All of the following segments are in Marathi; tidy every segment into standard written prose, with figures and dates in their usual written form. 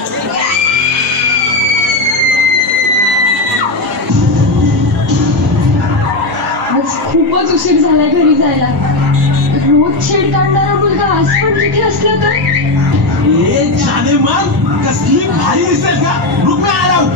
आज खूपच उशीर झालाय घरी जायला. रोज छेड काढणारा मुलगा आज पण इथे असला तर छाने मन कसली भारी दिसेल का. रुक मैं आ रहा हूं.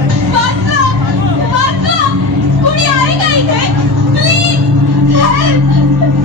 कोणी आहे का इथे? Please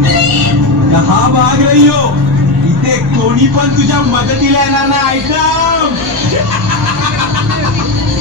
please. कहाँ भाग रही हो? इथे कोणी पण तुझ्या मदतीला येणार नाही. आयटम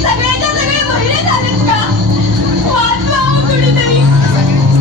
सगळ्याच्या सगळे बहिरे झालेत का? वाचवा हो कुणीतरी.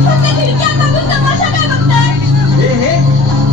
फक्त खिडक्या बघून तमाशा काय बघताय?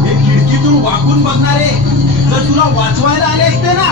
हे खिडकीतून वाकून बघणारे जर तुला वाचवायला आले असते ना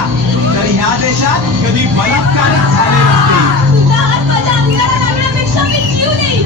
तर ह्या देशात कधी बलात्कारच झाले नसते. तुझा हात माझ्या अंगाला लागण्यापेक्षा मी जीव देईन.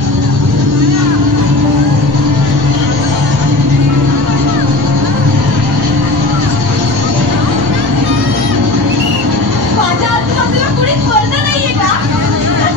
माझ्या आजूबाजूला कुणीच वर्ग नाहीये का?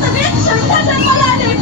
सगळेच शंका जन्माला आले.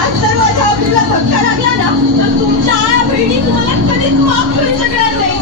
आज जर माझ्या अग्नीला धक्का लागला ना तर तुमच्या आया बहिणी तुम्हाला कधीच माफ करू शकणार नाही.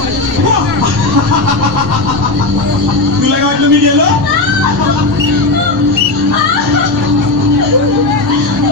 तुला काय वाटलं मी गेलो?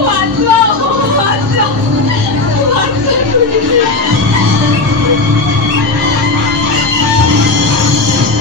वाचवा वाचवा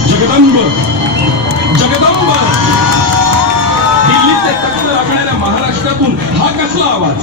जगदंब जगदंब. दिल्लीत ते तख्त लागणाऱ्या महाराष्ट्रातून हा कसला आवाज?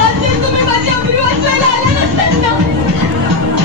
आज जर तुम्ही माझी अब्रू वाचवायला आला नसतात ना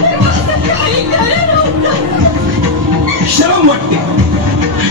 तर माझं काही खरं नव्हतं.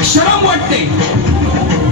शरम वाटते.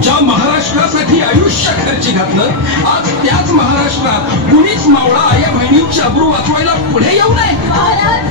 ज्या महाराष्ट्रासाठी आयुष्य खर्ची घातलं आज त्याच महाराष्ट्रात कुणीच मावळा आया बहिणींची अब्रू वाचवायला पुढे येऊ नये. महाराज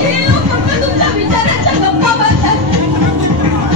हे लोक फक्त तुमच्या विचारांच्या गप्पा मारतात.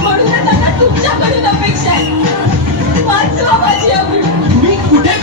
म्हणूनच आता तुमच्याकडून अपेक्षा आहे. वाचवा माझी अब्रू. मी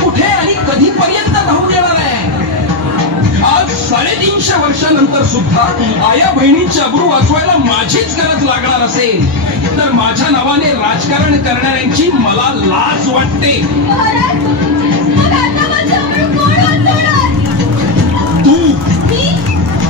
कुठे आणि कधीपर्यंत धावून येणार आहे? आज 350 वर्षानंतर सुद्धा आया बहिणींची अब्रू वाचवायला माझीच गरज लागणार असेल तर माझ्या नावाने राजकारण करणाऱ्यांची मला लाज वाटते. महाराज मग आता माझी अब्रू कोण वाचवणार? तू. मी?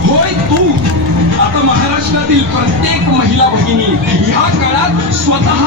होय तू. आता महाराष्ट्रातील प्रत्येक महिला भगिनी ह्या काळात स्वतः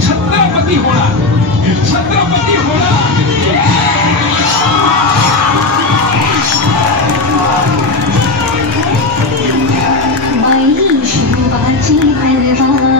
छत्रपती होणार. बाई शिवाची परवा